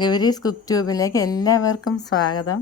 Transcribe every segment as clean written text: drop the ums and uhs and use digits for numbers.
Gowri's cook ട്യൂബിലേക്ക് എല്ലാവർക്കും സ്വാഗതം.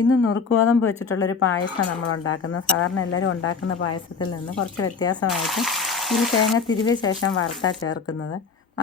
ഇന്ന് നുറുക്കുഗോതമ്പ് വെച്ചിട്ടുള്ളൊരു പായസം നമ്മൾ ഉണ്ടാക്കുന്നത്. സാധാരണ എല്ലാവരും ഉണ്ടാക്കുന്ന പായസത്തിൽ നിന്ന് കുറച്ച് വ്യത്യാസമായിട്ട് ഇതിൽ തേങ്ങ തിരുവിയ ശേഷം വറുത്താൽ ചേർക്കുന്നത്.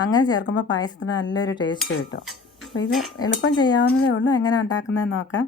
അങ്ങനെ ചേർക്കുമ്പോൾ പായസത്തിന് നല്ലൊരു ടേസ്റ്റ് കിട്ടും. അപ്പോൾ ഇത് എളുപ്പം ചെയ്യാവുന്നതേ ഉള്ളൂ. എങ്ങനെ ഉണ്ടാക്കുന്നതെന്ന് നോക്കാം.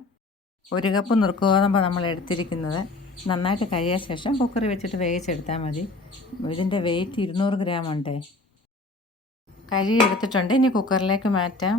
1 കപ്പ് നുറുക്കുഗോതമ്പ് നമ്മൾ എടുത്തിരിക്കുന്നത്. നന്നായിട്ട് കഴുകിയ ശേഷം കുക്കറിൽ വെച്ചിട്ട് വേവിച്ചെടുത്താൽ മതി. ഇതിൻ്റെ വെയിറ്റ് 200 ഗ്രാം ഉണ്ട്. കഴുകി എടുത്തിട്ടുണ്ട്. ഇനി കുക്കറിലേക്ക് മാറ്റാം.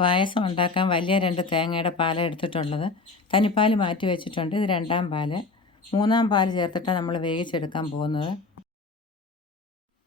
പായസം ഉണ്ടാക്കാൻ വലിയ 2 തേങ്ങയുടെ പാലാണ് എടുത്തിട്ടുള്ളത്. തനിപ്പാൽ മാറ്റി വെച്ചിട്ടുണ്ട്. ഇത് 2ാം പാല്. 3ാം പാൽ ചേർത്തിട്ടാണ് നമ്മൾ വേവിച്ചെടുക്കാൻ പോകുന്നത്.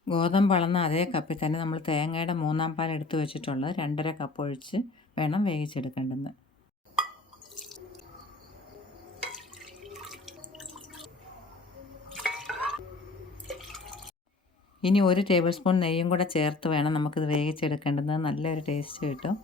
ഗോതമ്പ് അളന്ന അതേ കപ്പിൽ തന്നെ നമ്മൾ തേങ്ങയുടെ 3ാം പാൽ എടുത്ത് വെച്ചിട്ടുള്ളത് 2.5 കപ്പ് ഒഴിച്ച് വേണം വേവിച്ചെടുക്കേണ്ടത്. ഇനി 1 ടേബിൾ സ്പൂൺ നെയ്യും കൂടെ ചേർത്ത് വേണം നമുക്കിത് വേവിച്ചെടുക്കേണ്ടത്. നല്ലൊരു ടേസ്റ്റ് കിട്ടും.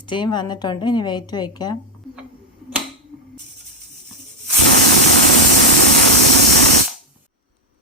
സ്റ്റീം വന്നിട്ടുണ്ട്. ഇനി വെയിറ്റ് വയ്ക്കാം.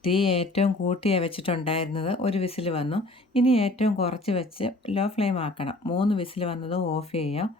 തീ ഏറ്റവും കൂട്ടിയാണ് വെച്ചിട്ടുണ്ടായിരുന്നത്. 1 വിസിൽ വന്നു. ഇനി ഏറ്റവും കുറച്ച് വെച്ച് ലോ ഫ്ലെയിം ആക്കണം. 3 വിസിൽ വന്നത് ഓഫ് ചെയ്യാം.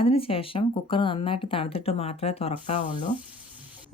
അതിനുശേഷം കുക്കർ നന്നായിട്ട് തണുത്തിട്ട് മാത്രമേ തുറക്കാവുള്ളൂ.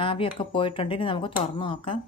ആവിയൊക്കെ പോയിട്ടുണ്ടെങ്കിൽ നമുക്ക് തുറന്നു നോക്കാം.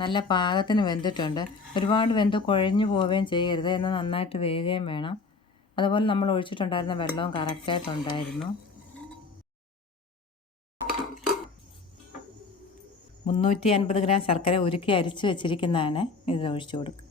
നല്ല പാകത്തിന് വെന്തിട്ടുണ്ട്. ഒരുപാട് വെന്ത് കുഴഞ്ഞു പോവുകയും ചെയ്യരുത്. എന്നാൽ നന്നായിട്ട് വേകുകയും വേണം. അതുപോലെ നമ്മൾ ഒഴിച്ചിട്ടുണ്ടായിരുന്ന വെള്ളവും കറക്റ്റായിട്ടുണ്ടായിരുന്നു. 350 ഗ്രാം ശർക്കര ഉരുക്കി അരിച്ച് വെച്ചിരിക്കുന്നതാണ്. ഇത് ഒഴിച്ചു കൊടുക്കുക.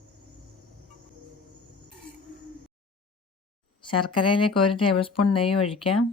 ശർക്കരയിലേക്ക് 1 ടേബിൾ സ്പൂൺ നെയ്യ് ഒഴിക്കാം.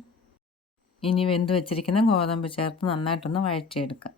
ഇനി വെന്ത് വെച്ചിരിക്കുന്ന ഗോതമ്പ് ചേർത്ത് നന്നായിട്ടൊന്ന് വഴറ്റിയെടുക്കാം.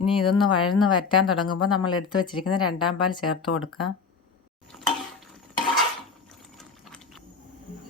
ഇനി ഇതൊന്ന് വഴന്ന് വറ്റാൻ തുടങ്ങുമ്പോൾ നമ്മൾ എടുത്ത് വെച്ചിരിക്കുന്ന 2ാം പാൽ ചേർത്ത് കൊടുക്കാം.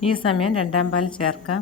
ഈ സമയം 2ാം പാൽ ചേർക്കാം.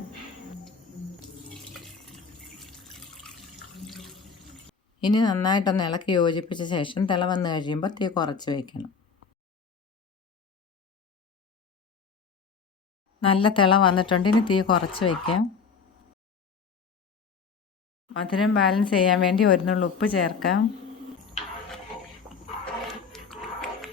ഇനി നന്നായിട്ടൊന്ന് ഇളക്കി യോജിപ്പിച്ച ശേഷം തിള വന്ന് കഴിയുമ്പോൾ തീ കുറച്ച് വയ്ക്കണം. നല്ല തിള വന്നിട്ടുണ്ട്. ഇനി തീ കുറച്ച് വയ്ക്കാം. മധുരം ബാലൻസ് ചെയ്യാൻ വേണ്ടി 1 നുള്ളി ഉപ്പ് ചേർക്കാം.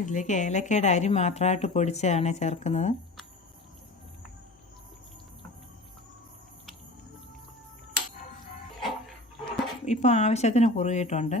ഇതിലേക്ക് ഏലക്കയുടെ അരി മാത്രമായിട്ട് പൊടിച്ചാണ് ചേർക്കുന്നത്. ഇപ്പോൾ ആവശ്യത്തിന് കുറുകിയിട്ടുണ്ട്.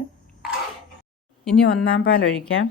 ഇനി 1ാം പാൽ ഒഴിക്കാം.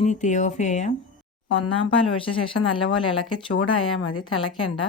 ഇനി തീ ഓഫ് ചെയ്യാം. 1ാം പാൽ ഒഴിച്ച ശേഷം നല്ലപോലെ ഇളക്കി ചൂടായാൽ മതി. തിളയ്ക്കേണ്ട.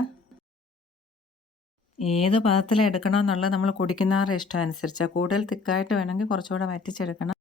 ഏത് പദത്തിൽ എടുക്കണമെന്നുള്ളത് നമ്മൾ കുടിക്കുന്നവരുടെ ഇഷ്ടം അനുസരിച്ചാണ്. കൂടുതൽ തിക്കായിട്ട് വേണമെങ്കിൽ കുറച്ചുകൂടെ വറ്റിച്ചെടുക്കണം.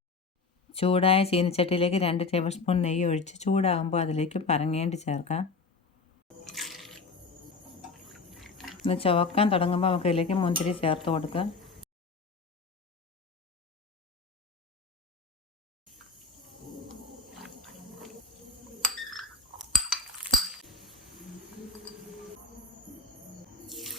ചൂടായ ചീനിച്ചട്ടിയിലേക്ക് 2 ടേബിൾ സ്പൂൺ നെയ്യ് ഒഴിച്ച് ചൂടാകുമ്പോൾ അതിലേക്ക് പറങ്ങേണ്ടി ചേർക്കാം. ഇത് ചുവക്കാൻ തുടങ്ങുമ്പോൾ നമുക്ക് ഇതിലേക്ക് മുന്തിരി ചേർത്ത് കൊടുക്കാം.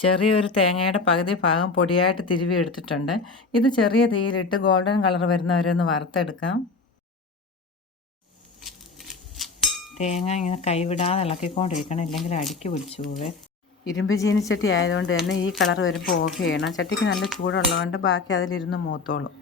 ചെറിയൊരു തേങ്ങയുടെ പകുതി ഭാഗം പൊടിയായിട്ട് തിരുവി എടുത്തിട്ടുണ്ട്. ഇത് ചെറിയ തീയിലിട്ട് ഗോൾഡൻ കളർ വരുന്നവരെ ഒന്ന് വറുത്തെടുക്കാം. തേങ്ങ ഇങ്ങനെ കൈവിടാതെ ഇളക്കിക്കൊണ്ടിരിക്കണം, ഇല്ലെങ്കിൽ അടിക്ക് പിടിച്ചു പോവേ. ഇരുമ്പ് ചീനിച്ചട്ടി ആയതുകൊണ്ട് തന്നെ ഈ കളർ വരുമ്പോൾ ഓഫ് ചെയ്യണം. ചട്ടിക്ക് നല്ല ചൂടുള്ളതുകൊണ്ട് ബാക്കി അതിലിരുന്ന് മൂത്തോളും.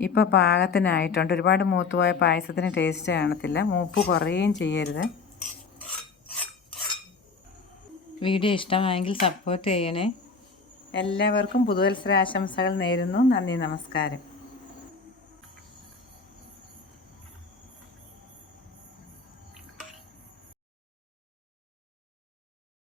ഇപ്പോൾ പാകത്തിനായിട്ടുണ്ട്. ഒരുപാട് മൂത്തുപോയ പായസത്തിന് ടേസ്റ്റ് കാണത്തില്ല. മൂപ്പ് കുറയുകയും ചെയ്യരുത്. വീഡിയോ ഇഷ്ടമായെങ്കിൽ സപ്പോർട്ട് ചെയ്യണേ. എല്ലാവർക്കും പുതുവത്സര ആശംസകൾ നേരുന്നു. നന്ദി, നമസ്കാരം.